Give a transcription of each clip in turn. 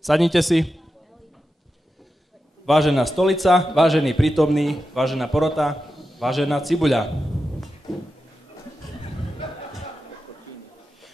Sadnite si. Vážená stolica, vážený prítomný, vážená porota, vážená cibuľa.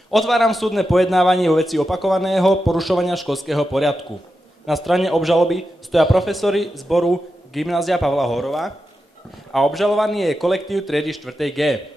Otváram súdne pojednávanie o veci opakovaného porušovania školského poriadku. Na strane obžaloby stoja profesori zboru Gymnázia Pavla Horova a obžalovaný je kolektív triedy 4. G.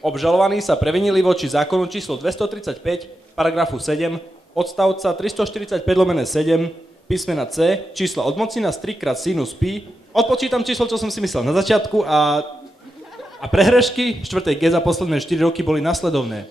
Obžalovaní sa previnili voči zákonu číslo 235, paragrafu 7, odstavca 345/7, písmena C, čísla od mocina z 3 x sinus pi. Odpočítam číslo, čo som si myslel na začiatku a prehrešky 4. G za posledné 4 roky boli nasledovné.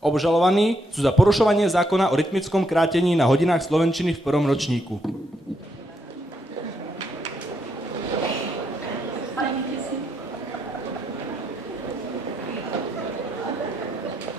Obžalovaní sú za porušovanie zákona o rytmickom krátení na hodinách slovenčiny v 1. ročníku.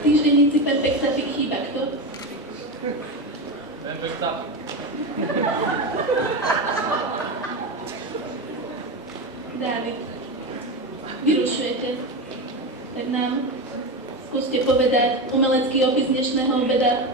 Týždenníci Perfekta ti chýba kto? Perfekta. Dávid. Vyrušujete. Tak nám skúste povedať umelecký opis dnešného obeda.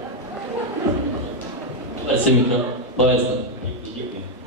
Povedz si mikro, povedz to.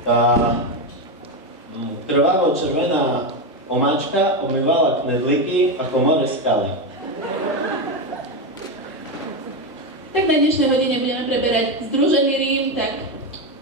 Tá krvavo-červená omáčka omývala knedlíky ako more skaly. Tak na dnešnej hodine budeme preberať združený rím, tak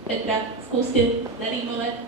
Petra, skúste zarímovať.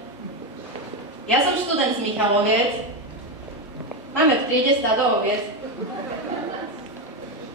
Ja som študent z Michaloviec. Máme v triede stádo oviec.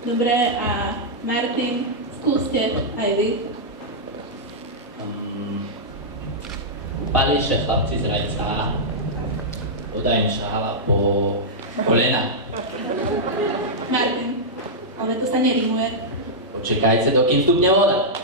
Dobre, a Martin, skúste aj vy. Pališe chlapci z rajca. Voda im šála po kolena. Martin, ale to sa nerímuje. Počekajte, dokým stupne voda.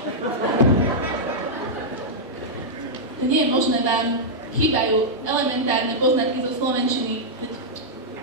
To nie je možné, vám chýbajú elementárne poznatky zo slovenčiny.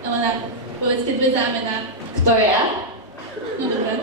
Elena, povedzte dve zámená. Kto ja? No dobré.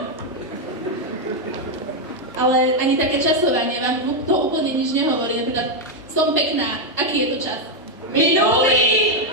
Ale ani také časovanie vám to úplne nič nehovorí. Napríklad, som pekná. Aký je to čas? Minulý!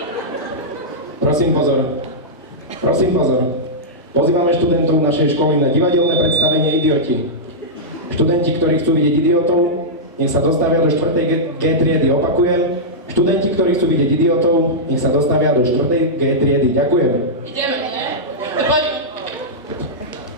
Prosím pozor. Prosím pozor. Pozývame študentov našej školy na divadelné predstavenie Idioti. Študenti, ktorí chcú vidieť idiotov, nech sa dostavia do 4. G triedy. Opakujem. Študenti, ktorí chcú vidieť idiotov, nech sa dostavia do 4. G triedy. Ďakujem. Ideme, nie? To poďme.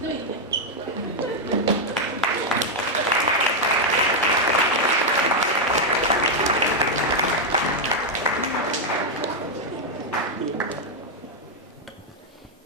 Dovidíte.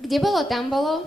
Kde bolo, tam bolo,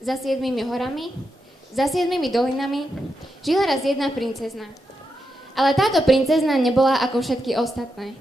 za 7 horami, za 7 dolinami, žila raz jedna princezna. Ale táto princezna nebola ako všetky ostatné.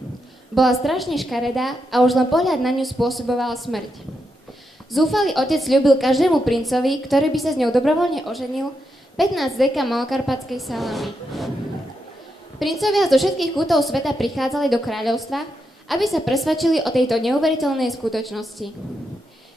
Bola strašne škaredá a už len pohľad na ňu spôsoboval smrť. Zúfalý otec sľúbil každému princovi, ktorý by sa s ňou dobrovoľne oženil, 15 deka malokarpatskej salamy. Princovia zo všetkých kútov sveta prichádzali do kráľovstva, aby sa presvedčili o tejto neuveriteľnej skutočnosti.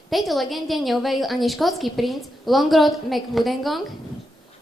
Tejto legende neuveril ani škótsky princ Longrod McWoodengong,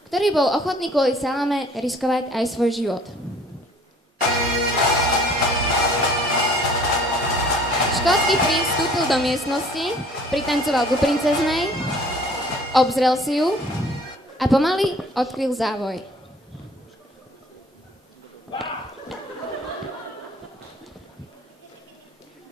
ktorý bol ochotný kvôli salame riskovať aj svoj život. Škótsky princ vstúpil do miestnosti, pritancoval ku princeznej, obzrel si ju a pomaly odkryl závoj.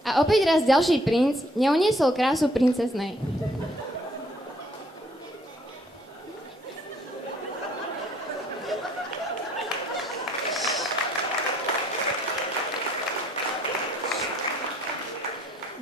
A opäť raz ďalší princ neuniesol krásu princeznej.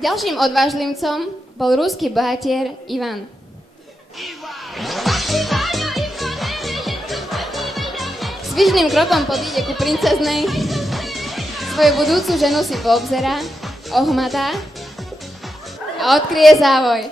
Ďalším odvážlivcom bol ruský bohatier Ivan. Svižným krokom podíde ku princeznej, svoju budúcu ženu si poobzerá, ohmatá a odkryje závoj.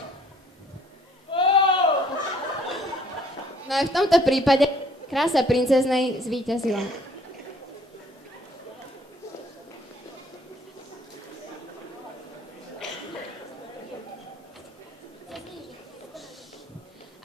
No a v tomto prípade krása princeznej zvíťazila.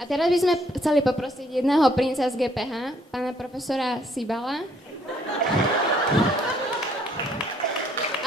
A teraz by sme chceli poprosiť jedného princa z GPH, pána profesora Sibala,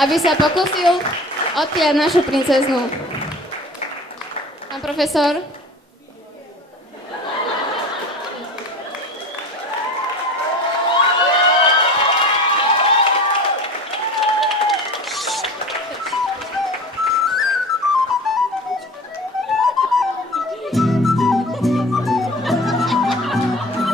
aby sa pokusil odtiaľ našu princeznu. Pán profesor.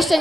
ešte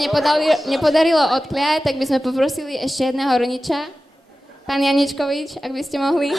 nepodarilo odkliať, tak by sme poprosili ešte jedného rodiča. Pán Janičkovič, ak by ste mohli.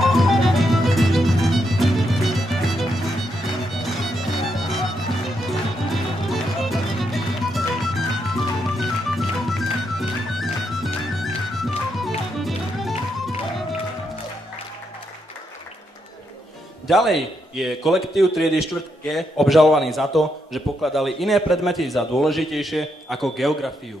Ďalej je kolektív triedy 4G obžalovaný za to, že pokladali iné predmety za dôležitejšie ako geografiu.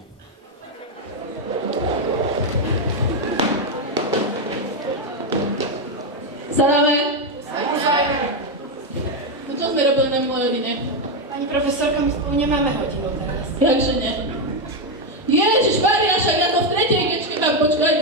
Zadáme? No čo sme robili na minulej hodine? Pani profesorka, my spolu nemáme hodinu teraz. Jakže nie? Ježišmaria, však ja to v tretej gečke mám počkať.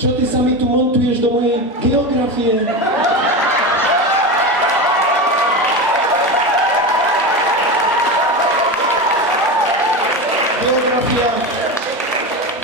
Čo ty sa mi tu montuješ do mojej geografie?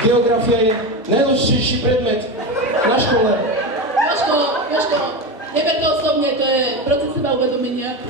Geografia je najdôležitejší predmet na škole. Jožko, neber to osobne, to je proces seba uvedomenia.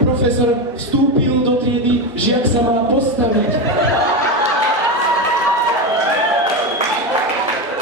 Profesor vstúpil do triedy, žiak sa má postaviť.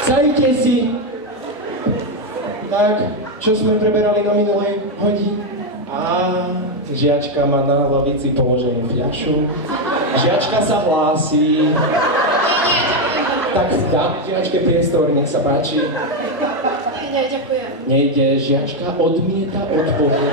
Sajte si. Tak, čo sme preberali na minulej hodine? Žiačka má na lavici položenú fľašu. Žiačka sa hlási. Tak dám žiačke priestor, nech sa páči. Nie, ďakujem. Nejde, žiačka odmieta odpoveď.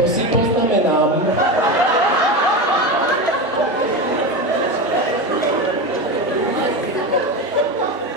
To si poznamenám.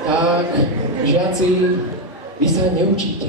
Tak, žiaci, vy sa neučíte.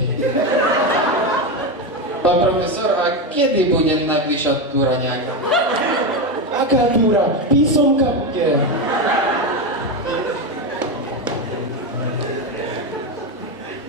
Pán profesor, a kedy bude najbližšia túra nejaká? Aká túra? Písomka bude.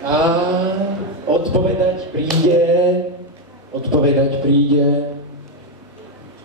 A odpovedať príde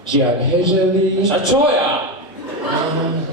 žiak Heželi. A čo ja?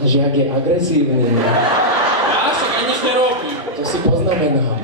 Žiak je agresívny. Ja však aj nič nerobím. To si poznamenám.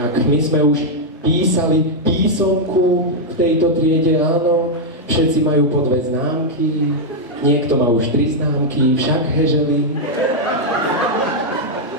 Tak, my sme už písali písomku v tejto triede, áno. Všetci majú po 2 známky. Niekto má už 3 známky, však Heželi.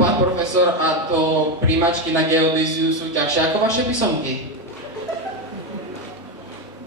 Pán profesor, a to príjmačky na geodéziu sú ťažšie ako vaše písomky?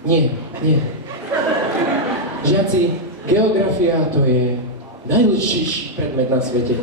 Nie. Žiaci, geografia to je najdôležitejší predmet na svete.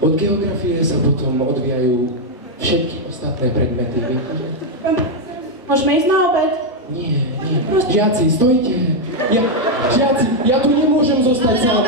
Od geografie sa potom odvíjajú všetky ostatné predmety, viete? Môžeme ísť na obed? Nie. Žiaci, stojte. Žiaci, ja tu nemôžem zostať sám.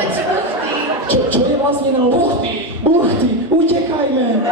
Čo je vlastne na obed? Buchty, utekajme.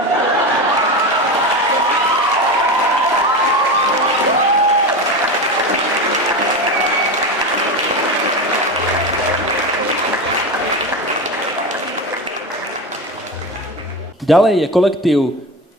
Ďalej je kolektív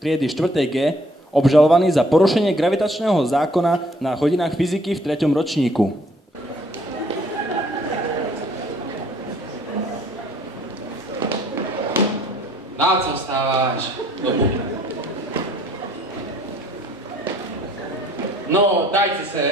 triedy 4G obžalovaný za porušenie gravitačného zákona na hodinách fyziky v 3. ročníku. Na co vstávaš? No, dajte se.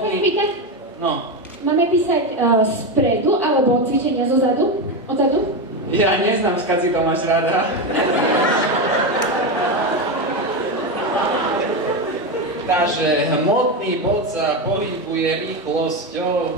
Pýtať? No. Máme písať spredu alebo cvičenia zozadu? Odzadu? Ja neznám, skáď si to máš rada. Takže hmotný bod sa pohybuje rýchlosťou.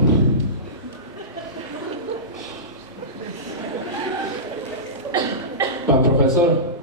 Pán profesor,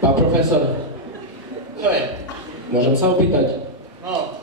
Pán profesor, Čo je? môžem sa opýtať, No,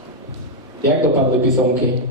jak dopadli písomky?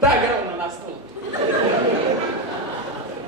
tak rovno na stôl.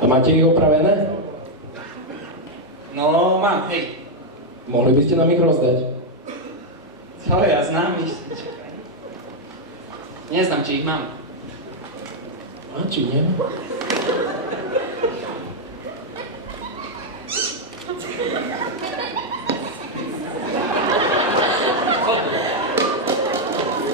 A máte ich opravené? No, mám, hej. Mohli by ste nám ich rozdať? Co ja znám ich? Neznám, či ich mám. A či nie?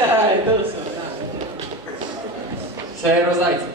Aj, to som tam. Séro zajce.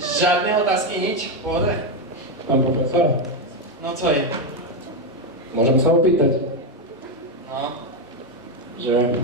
Žiadne otázky, nič? V pohode? Pán profesor, No co je? môžem sa opýtať, No, že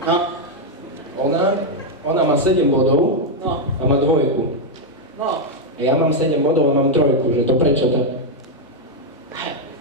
no, ona má 7 bodov no, a má 2. no. A ja mám 7 bodov a mám 3, že to prečo tak?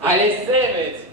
Ale zdevet.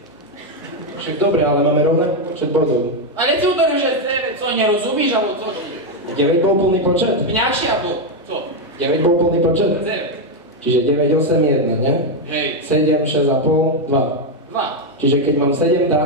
Však dobre, ale máme rovnaký počet bodov. Ale ty utorim, že zdevet, co nerozumíš, alebo co ti? 9 bol plný počet? Mňaši, alebo co? 9 bol plný počet? Zdevet. Čiže 9, 8, 1, ne? Hej. 7, 6,5, 2. 2. Čiže keď mám 7, dá?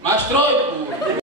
Máš 3.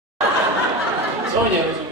Co nerozumíš?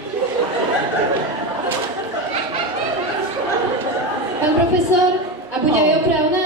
Pán profesor, a bude aj opravná?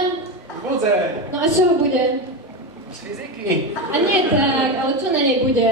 Bude. No a čo bude? Z fyziky. A nie tak, ale čo na nej bude?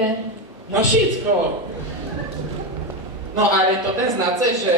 No všetko. No ale to ten znace, že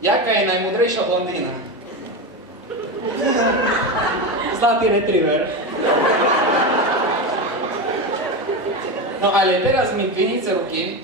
jaká je najmudrejšia blondína? Zlatý retriever. No ale teraz mi dvihnite ruky,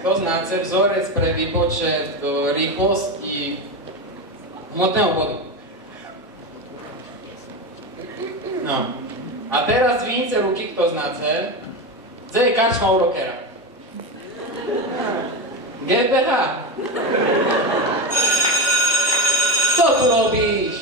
to znáce vzorec pre výpočet rýchlosti hmotného bodu. No. A teraz dvihnite ruky, kto znáce, C je karčma u rockera. GPH. Co tu robíš?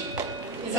C.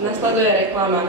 Nasleduje reklama.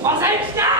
Ozemská!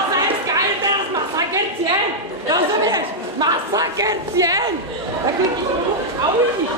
Ozemská je teraz masaker cien! Rozumieš? Masaker cien! Tak je a uvidíš.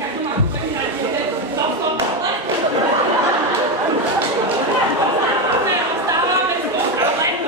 Jak to má kúpený na dieťa. Stop. Ostávame s kontrolem.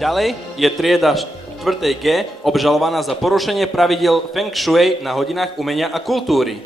Ďalej je trieda 4. G obžalovaná za porušenie pravidiel Feng Shui na hodinách umenia a kultúry.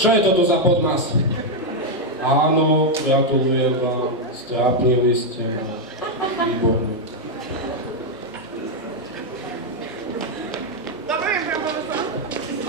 Čo je to tu za podmas? Áno, gratulujem vám, stráplili ste ma. Výborný.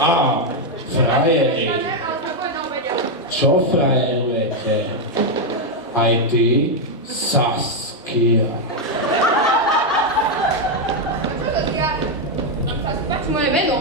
Á, frajeri. Čo frajerujete? Aj ty, Saskia. Páči moje meno.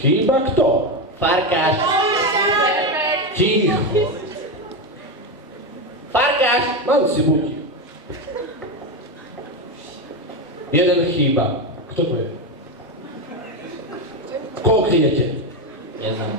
Chýba kto? Farkáš. Ticho. Farkáš. Mal si buď. Jeden chýba. Kto to je? Koho kryjete? Neznám.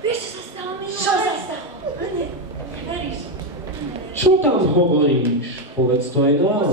Vieš, čo sa stalo? Čo sa stalo? Neveríš? Čo tam hovoríš? Povedz to aj nám.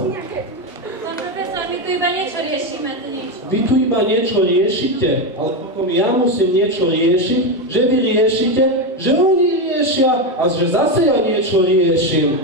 Pán profesor, my tu iba niečo riešime, to niečo. Vy tu iba niečo riešite, ale potom ja musím niečo riešiť, že vy riešite, že oni riešia a že zase ja niečo riešim.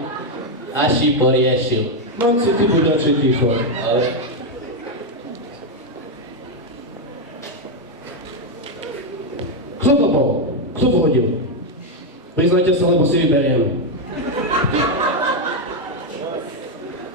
Aši poriešil. Manci, ty buď radšej ticho. Kto to bol? Kto to hodil? Priznajte sa, lebo si vyberiem.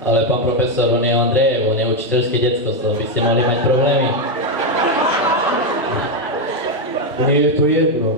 Ale pán profesor, on je Andrejev, on je učiteľské decko, z toho by ste mohli mať problémy. Nie je to jedno.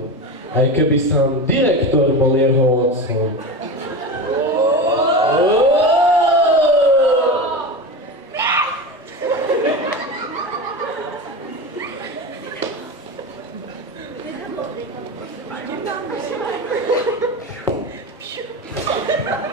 Aj keby sám direktor bol jeho otcom.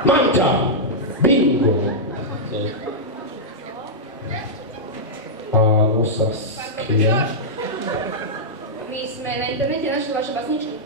Mamka! Bingo! Áno, Saskia. My sme na internete našli vaše básničky.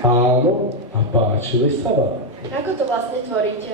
Áno, a páčili sa vám. Ako to vlastne tvoríte?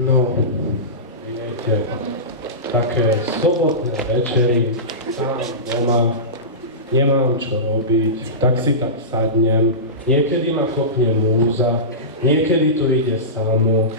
No, viete, také sobotné večery, sám doma, nemám čo robiť, tak si tak sadnem, niekedy ma kopne múza, niekedy tu ide samo.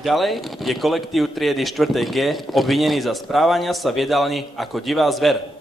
Ďalej je kolektív triedy 4. G obvinený za správania sa v jedálni ako divá zver.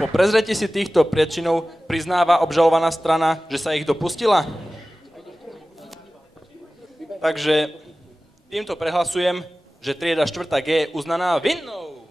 Po prezretí si týchto priečinov priznáva obžalovaná strana, že sa ich dopustila? Takže týmto prehlasujem, že trieda 4. G je uznaná vinnou.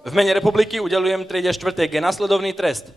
V mene republiky udeľujem triede 4. G nasledovný trest.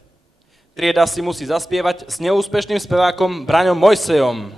Trieda si musí zaspievať s neúspešným spevákom Braňom Mojsejom.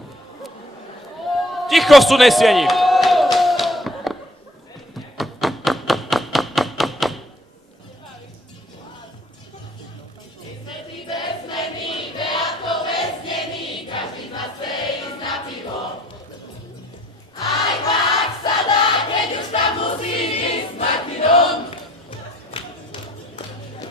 Ticho v súdnej sieni!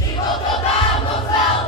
Pivo to dávno vzal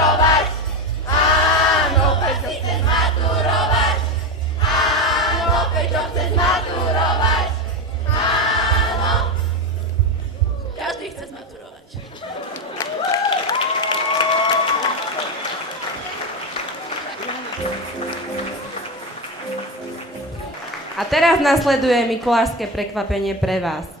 A teraz nasleduje mikulášske prekvapenie pre vás.